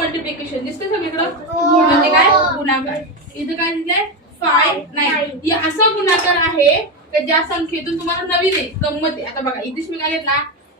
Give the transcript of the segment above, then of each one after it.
Multiplication दिसतं सगळीकडं म्हणजे काय गुणाकार. इथं काय दिसलंय 5 9. असा गुणाकार आहे की ज्या संख्येतून तुम्हाला नवीन आहे गंमत आहे. आता बघा इथेच मी काय घेतला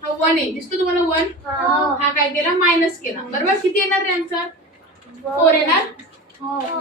हा 1 आहे दिसतो तुम्हाला 1. हा काय केला मायनस केला बरोबर. किती येणार रे आन्सर 4 येणार.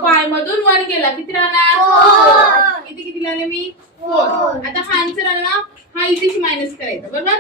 5 मधून 1 गेला किती राहणार किती किती लिहिले मी 4. आता हा आन्सर आला हा इथेच मायनस करायचा बरोबर.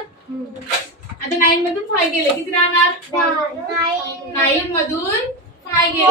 आता 9 मधून 5 गेले किती राहणार 9 मधून 5 गेले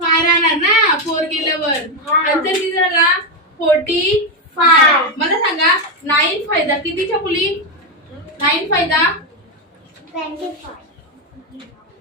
5 राहणार ना 4 गेल्यावर. आन्सर किती झाला 45. मला सांगा 9 फायदा कितीच्या मुली 9 फायदा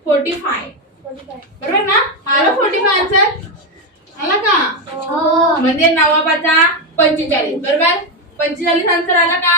45 बरोबर ना. आला 45 आन्सर आला का म्हणजे 9 5 45 बरोबर. 45 आन्सर आला का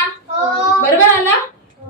बरोबर आला.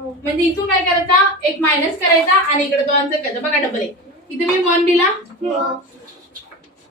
म्हणजे इथून काय करायचा एक मायनस करायचा आणि इकडे तो आन्सर करायचा. बघा डबल आहे इथे मी 1 दिला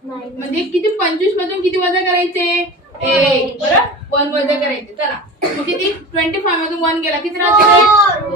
म्हणजे किती 25 मधून किती वजा करायचे 1 बरोबर 1 वजा करायचे. चला मग किती 25 मधून 1 गेला किती राहते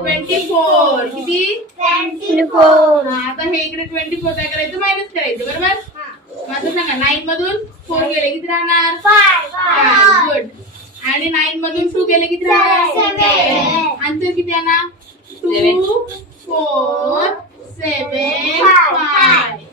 24 किती 24. आता हे इकडे 24 काय करायचं मायनस करायचं बरोबर. मग आता सांगा 9 मधून 4 गेले किती राहणार 5. गुड. आणि 9 मधून 2 गेले किती राहणार 7. आन्सर किती येणार 2 4 7 5.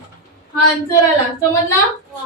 हा आन्सर आला. समजलं.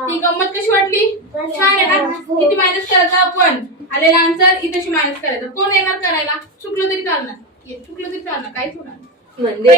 ही गंमत कशी वाटली छान आहे ना. किती मायनस करायचा आपण आलेला आन्सर इथेशी मायनस करायचा. कोण येणार करायला चुकलं तरी चालणार काहीच होणार म्हणजे